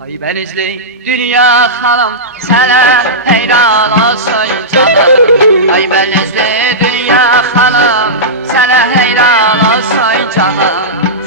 Ay benizli dünya xanım, sənə heyran olsun canım. Ay benizli dünya xanım, sənə heyran olsun canım.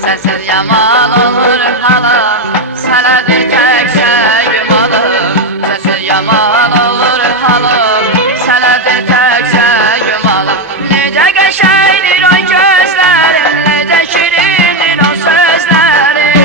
Sənsiz yaman olur halım, sənədir təkcə yumalım. Sənsiz yaman olur halım, sənədir təkcə yumalım. Necə qəşəngdir o gözlərim, necə şirindir o sözlərim.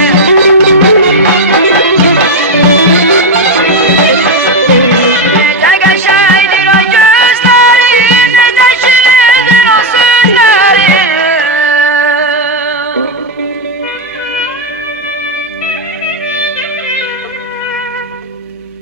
Necə qəşəngdir o gözlərim, necə şirindir o sözlərim.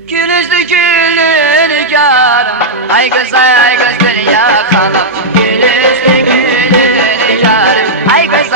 Gül üzlü güllü nigarım, ay kız dünya xanım. Gül üzlü güllü nigarım, ay kız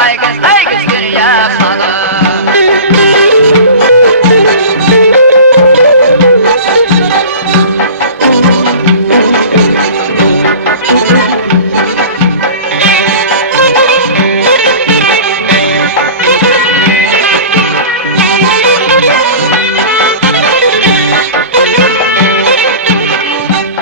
dünya xanım.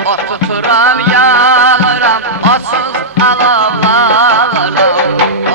Ot tuturam yanıram, otsuz alovlanıram.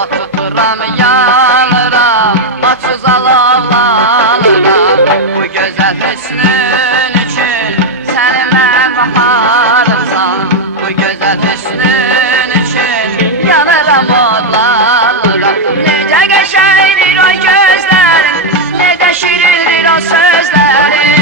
Ot tuturam yanıram, otsuz alovlanıram. Bu gözəl hüsnün üçün səni mən baharımsan. Bu gözəl hüsnün üçün yanıram, odlanıram. Necə qəşəngdir o gözlərin, necə şirindir o sözlərin.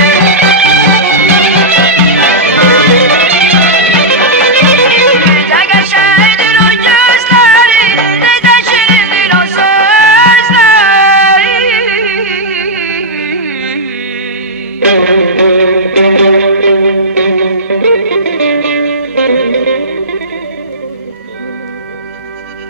Necə qəşəngdir o gözlərin, necə şirindir o sözlərin.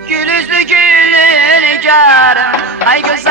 Gül üzlü güllü nigarım, ay göz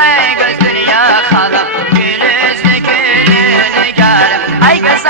dünya xanım. Gül üzlü güllü nigarım, ay göz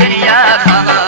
dünya xanım.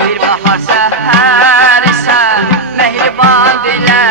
Bir bahar səhərisən, mehriban dilə